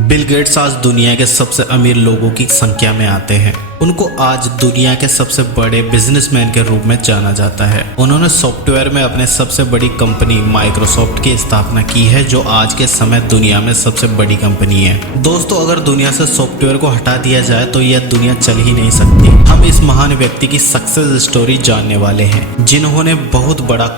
Bill Gates आज दुनिया के सबसे अमीर लोगों की संख्या में आते हैं। उनको आज दुनिया के सबसे बड़े बिजनेसमैन के रूप में जाना जाता है। उन्होंने सॉफ्टवेयर में अपने सबसे बड़ी कंपनी माइक्रोसॉफ्ट की स्थापना की है, जो आज के समय दुनिया में सबसे बड़ी कंपनी है। दोस्तों, अगर दुनिया से सॉफ्टवेयर को हटा दिया जाए तो यह दुनिया चल ही नहीं सकती। हम इस महान व्यक्ति की सक्सेस स्टोरी जानने वाले हैं, जिन्होंने बहुत बड़ा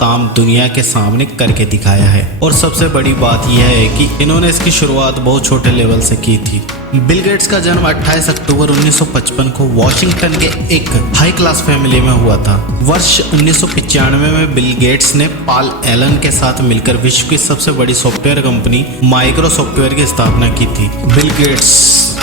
काम दुनिया के सामने करके दिखाया है। और सबसे बड़ी बात यह है कि इन्होंने इसकी शुरुआत बहुत छोटे लेवल से की थी। बिल गेट्स का जन्म 28 अक्टूबर 1955 को वॉशिंगटन के एक हाई क्लास फैमिली में हुआ था। वर्ष 1995 में बिल गेट्स ने पॉल एलन के साथ मिलकर विश्व की सबसे बड़ी सॉफ्टवेयर कंपनी माइक्रोसॉफ्टवेयर की स्थापना की थी। बिल गेट्स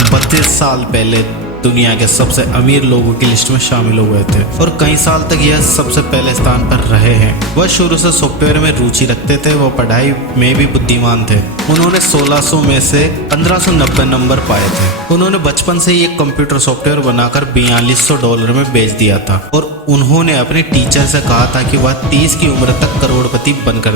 32 साल पहले दुनिया के सबसे अमीर लोगों की लिस्ट में शामिल हुए थे और कई साल तक यह सबसे पहले स्थान पर रहे हैं। वह शुरू से सॉफ्टवेयर में रुचि रखते थे। वह पढ़ाई में भी बुद्धिमान थे। उन्होंने 1600 में से 1590 नंबर पाए थे। उन्होंने बचपन से ही एक कंप्यूटर सॉफ्टवेयर बनाकर $4200 में बेच दिया था और उन्होंने अपने टीचर से कहा था कि वह 30 की उम्र तक करोड़पति बनकर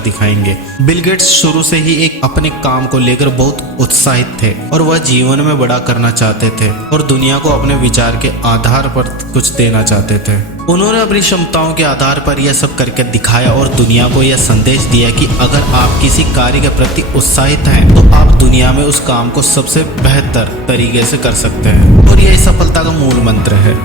दिखाएंगे। बिल गेट्स शुरू से ही अपने काम को लेकर बहुत उत्साहित थे और वह जीवन में बड़ा करना चाहते थे और दुनिया को अपने विचार के आधार पर कुछ देना चाहते थे। उन्होंने अपनी क्षमताओं के आधार पर यह सब करके दिखाया और दुनिया को यह संदेश दिया कि अगर आप किसी कार्य के प्रति उत्साहित हैं तो आप दुनिया में उस काम को सबसे बेहतर तरीके से कर सकते हैं। और यही सफलता का मूल मंत्र है।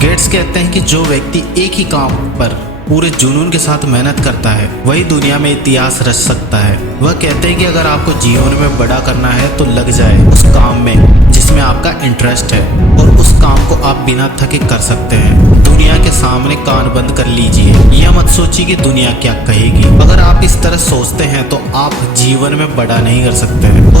गेट्स कहते हैं कि जो व्यक्ति एक ही काम पर पूरे जुनून के साथ मेहनत करता है वही दुनिया में इतिहास रच सकता है। वह कहते हैं कि अगर आपको जीवन में बड़ा करना है तो लग जाए उस काम में जिसमें आपका इंटरेस्ट है और उस काम को आप बिना थके कर सकते हैं। दुनिया के सामने कान बंद कर लीजिए। यह मत सोचिए कि दुनिया क्या कहेगी। अगर आप इस तरह सोचते हैं तो आप जीवन में बड़ा नहीं कर सकते हैं। हो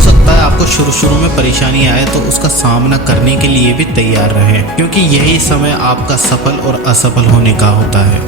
सकता है आपको शुरू में परेशानी आए तो उसका सामना करने के लिए भी तैयार रहें, क्योंकि यही समय आपका सफल और असफल होने का होता है।